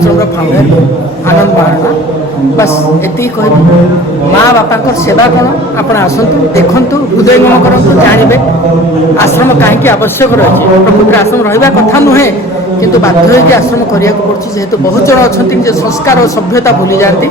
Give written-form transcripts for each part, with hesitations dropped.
आश्रम फाउंडर आनंद महाराणा बस एति कह माँ बापा सेवा कौन आप आसतु देखु हृदयंगम करूँ जानवे आश्रम कहीं आवश्यक रही प्रकृति आश्रम रहा कथा नुहे किंतु बाध्य हो आश्रम करने को पड़े जेहेतु बहुत जन अच्छा संस्कार और सभ्यता भूली जाती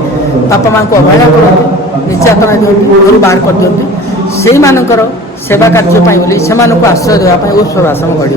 बापा माँ को अवहेला करते निर्यातना दिखती घर बाहर कर दिखती से सेवा कार्यपाई से आश्रय देवाई उत्सव आश्रम गढ़ी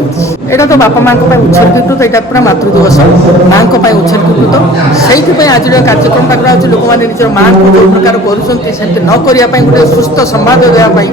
यहाँ तो बापा माँ उत्सर्गीकृत यहाँ पूरा मातृ दिवस माँ उत्सर्गीकृत से आज कार्यक्रम लोक मैंने निजर माँ को जो प्रकार करें न करने गोटे सुस्थ संवाद देवाई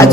आज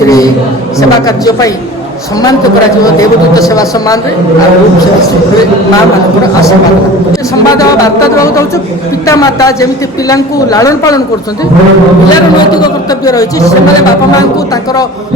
सेवा कार्यपाई सम्मानित देवदूत सेवा सम्मान माँ मान आशीर्वाद संवाद वार्ता देवा चाहूँ पिता माता जमी पिला लालन पालन कर नैतिक कर्तव्य रही से बापा माँ को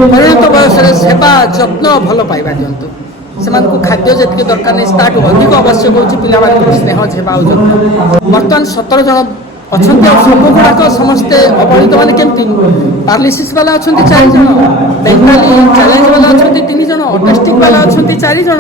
परिणत बयस सेवा जत्न भल पाइबा दिंतु से खाद्य जी दरकार नहीं ताठू अधिक आवश्यक हो पिला स्नेह सेवा और जत्न बर्तमान 17 जन अच्छा सब गुड़ाक समस्ते अवहेलित मैंने केमती पारालिसिस वाला अच्छा 4 जन मेंटाली चैलेंज वाला अच्छा 3 जन ऑटिस्टिक वाला अच्छा 4 जन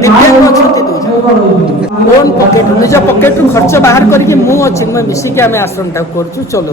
दिव्यांग अच्छा 2 जन ओन पॉकेट निज पॉकेट खर्च बाहर करके मु अच्छी मैं मिसिक आम आश्रम टाक कर चलो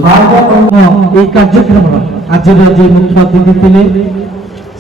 ये कार्यक्रम आज मुख्य अतिथि थे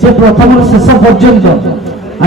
से प्रथम शेष पर्यंत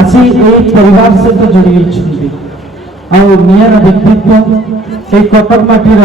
आसी परिवार सहित जोड़ी नियर व्यक्तित्व एक कटक माटीर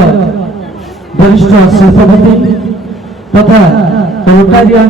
वरिष्ठ शिल्पपति तथा रोटारिया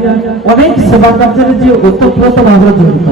अनेक सेवा कार्य जी ओतप्रोत भाव जड़ित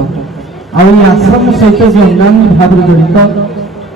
आश्रम सहित जो अन्य भाव जड़ित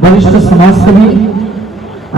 वरिष्ठ समाजसेवी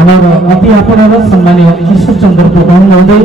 आमर अति आपणार सम्मानीय किशोर चंद्र प्रधान महोदय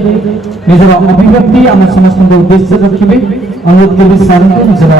निजर अभिव्यक्ति आम समस्त उद्देश्य रखिए अनुरोध करी सार निजर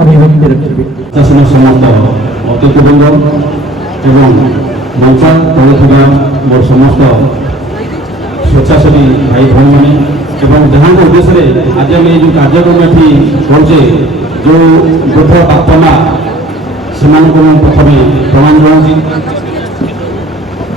अभिव्यक्ति रखिए समस्त अतिथिवृंद एवं मंचा तले मोर समस्त स्वेच्छासेवी भाई भाई मैंने जहाँ उद्देश्य आज आम जो कार्यक्रम ये करुचे जो वृद्ध बापा माँ से प्रथम प्रणाम जनाऊँ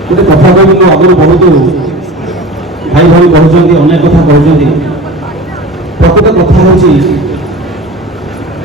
गोटे कथा कह आगुरी बहुत भाई भाई कहते अनेक कथा कहते प्रकृत कथा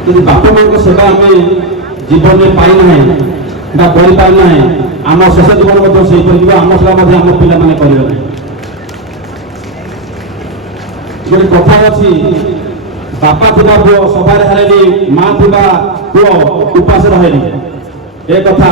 हूँ बापा माँ सेवा आम जीवन में पाईना करना आम शेष जीवन से आम सेवा आम पिला मैंने करेंगे गोटे कथा अच्छी बापा थिबा पुओ सभार हारेनी माँ थिबा पुओ उपास रहेनी ए कथा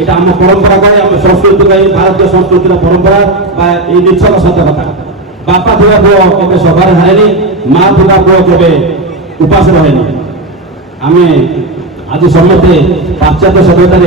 এটা आम परंपरा कहे आम संस्कृति कहे भारतीय संस्कृतिर परंपरा निछक सत्य कथा बापा थिबा पुओ केबे सभार हारेनी माँ थिबा पुओ केबे उपास रहेनी आम आज समस्ते पाश्चात्य सभ्यतार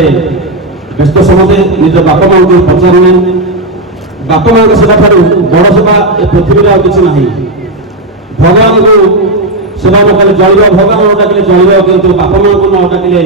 व्यस्त समस्ते निज बापा माँ को पचारे बापा माँ सेवा ठार बड़ सेवा ए पृथ्वी आ कि ना भगवान को सेवा न कले चलो भगवान न डाकिले चलो किंतु बापा माँ को न डाकिले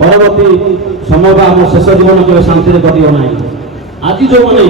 परवर्ती समय आम शेष जीवन केवल शांति कटिव ना आज जो मैंने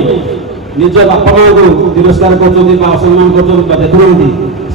निज बापा माँ को तिरस्कार करसम्मान कर देखुना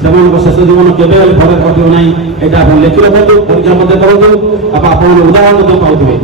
से शेष जीवन केवे भले कटिव ना यहाँ लिखि रखु परीक्षा मध्य करूँ आप उदाहरण पाथे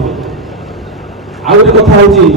आउ गोटे कथा हूँ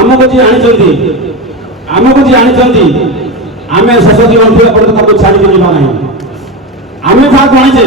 आमको जी आमको जी आनी आम शेष जीवन थे पर्यटन छाड़ी जाना ना आम जहाँ गणीचे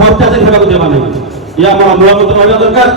भर्ता देखा देवा ना ये आम मूलमंत्र रहा दरकार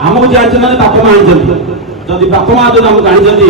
आमको जी आनी मैंने बापा माँ आनी जदि बापा माँ जो आमको आनी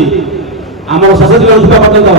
आम शेष जीवन था पर्यटन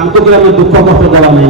आम दुख कष्ट देवा ना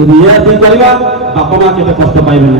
यदि ये करवा बापा माँ के कष्ट पाइबे ना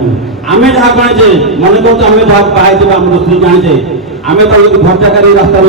आम जहाँ गणीचे मन कर आम जहाँ बाहर आम स्त्री जानीचे आम तो भर्ताकारी रास्तार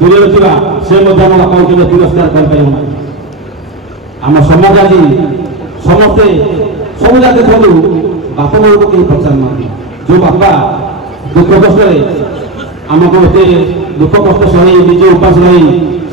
दूरे रखा से आम बापा को तिरस्कार कर आम समाज आज समस्ते सब जगह देखो बापा माँ को कहीं पचारना जो बापा दुख कष्ट आमको एत दुख कष्ट सही निजे उपास रही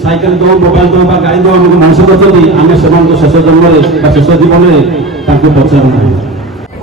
साइकेल दो मोबाइल दो गाड़ी दो आमको मनुष्य करते आम से शेष जन्म शेष जीवन में पचारना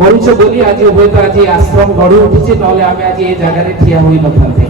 आज आज आश्रम गढ़ी उठी ना आम आज ये जगह ठिया हुई न था।